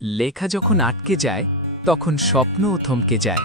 লেখা যখন আটকে যায় তখন স্বপ্নও থমকে যায়।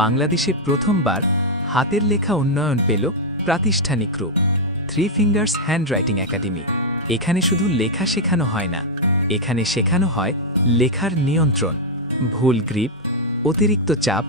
বাংলাদেশে প্রথমবার হাতের লেখা উন্নয়ন পেল প্রাতিষ্ঠানিক রূপ। Three fingers handwriting academy. এখানে শুধু লেখা শেখানো হয় না, এখানে শেখানো হয় লেখার নিয়ন্ত্রণ, ভুল গ্রিপ, অতিরিক্ত চাপ,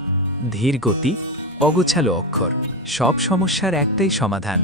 ধীর গতি, অগোছালো অক্ষর। সব সমস্যার একটাই সমাধান,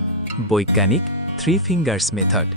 বৈজ্ঞানিক থ্রি ফিঙ্গার্স মেথড।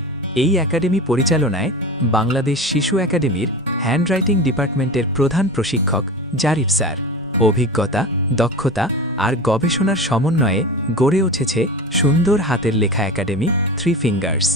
এই একাডেমি পরিচালনায় বাংলাদেশ শিশু একাডেমির হ্যান্ডরাইটিং ডিপার্টমেন্টের প্রধান প্রশিক্ষক জারিফ স্যার। অভিজ্ঞতা, দক্ষতা আর গবেষণার সমন্বয়ে গড়ে উঠেছে সুন্দর হাতের লেখা একাডেমি থ্রি ফিঙ্গার্স।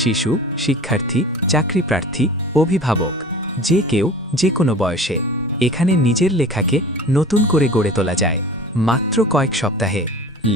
শিশু, শিক্ষার্থী, চাকরিপ্রার্থী, অভিভাবক, যে কেউ যে কোনো বয়সে এখানে নিজের লেখাকে নতুন করে গড়ে তোলা যায়। মাত্র কয়েক সপ্তাহে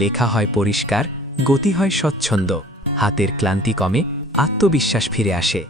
লেখা হয় পরিষ্কার, গতি হয় স্বচ্ছন্দ, হাতের ক্লান্তি কমে, আত্মবিশ্বাস ফিরে আসে।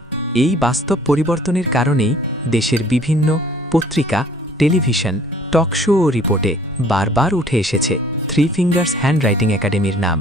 এই বাস্তব পরিবর্তনের কারণেই দেশের বিভিন্ন পত্রিকা, টেলিভিশন, টক শো ও রিপোর্টে বারবার উঠে এসেছে থ্রি ফিঙ্গার্স হ্যান্ডরাইটিং একাডেমির নাম।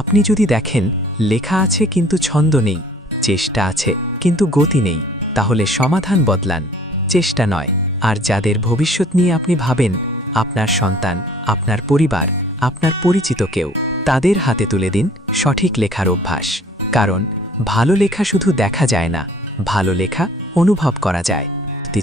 আপনি যদি দেখেন লেখা আছে কিন্তু ছন্দ নেই, চেষ্টা আছে কিন্তু গতি নেই, তাহলে সমাধান বদলান, চেষ্টা নয়। আর যাদের ভবিষ্যৎ নিয়ে আপনি ভাবেন, আপনার সন্তান, আপনার পরিবার, আপনার পরিচিত কেউ, তাদের হাতে তুলে দিন সঠিক লেখার অভ্যাস। কারণ ভালো লেখা শুধু দেখা যায় না, ভালো লেখা অনুভব করা যায়।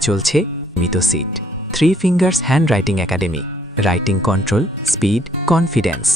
চলছে মিতো সিট three fingers handwriting academy. Writing control, speed, confidence.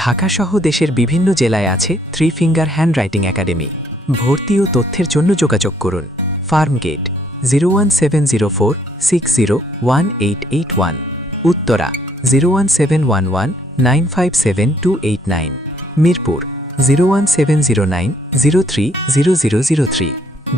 ঢাকাসহ দেশের বিভিন্ন জেলায় আছে থ্রি ফিঙ্গার হ্যান্ডরাইটিং একাডেমি। ভর্তি ও তথ্যের জন্য যোগাযোগ করুন ফার্মগেট 01704601881, উত্তরা 01711957289, মিরপুর 01709030003।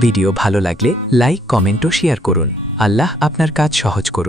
ভিডিও ভালো লাগলে লাইক, কমেন্ট ও শেয়ার করুন। আল্লাহ আপনার কাজ সহজ করুন।